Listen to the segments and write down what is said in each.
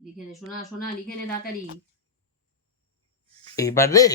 লিখে নে সোনা সোনা, লিখে নে তাড়াতাড়ি। এইবার রে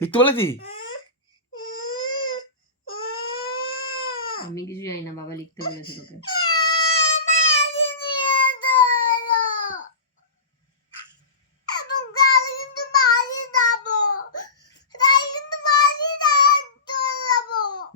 লিখতে বলেছি? আমি কিছু জানি না, বাবা লিখতে বলেছে তোকে।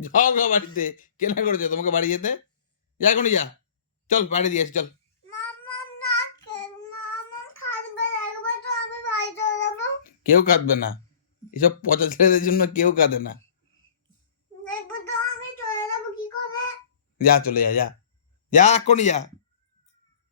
যাও গা বাড়িতে, কেনা করেছো তোমাকে বাড়ি যেতে? যা এখনই যা, চল বাড়ি দিয়ে আসি চল। কেউ কাঁদবে না, এসব পচা ছেলেদের জন্য কেউ কাঁদে না। যা চলে যা, যা যা এখনই যা,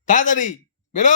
তাড়াতাড়ি বেরো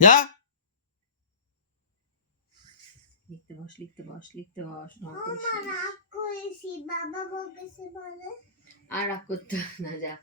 যা। লিখতে বস লিখতে বস লিখতে বস, আর রাগ করতে না, যা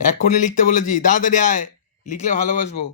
এক্ষুনি লিখতে বলেছি, তাড়াতাড়ি আয়, লিখলে ভালোবাসবো।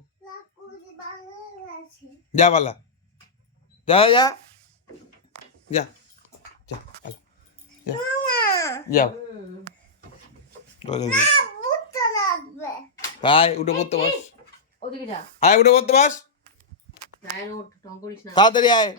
যা বালা, যা যা যা যা যা যাও। আয় উঠে পড়তে বস, ওদিকে যা, আয় উঠে পড়তে বস, রায়ন ওঠ, ঢং করিস না। তাড়াতাড়ি আয়।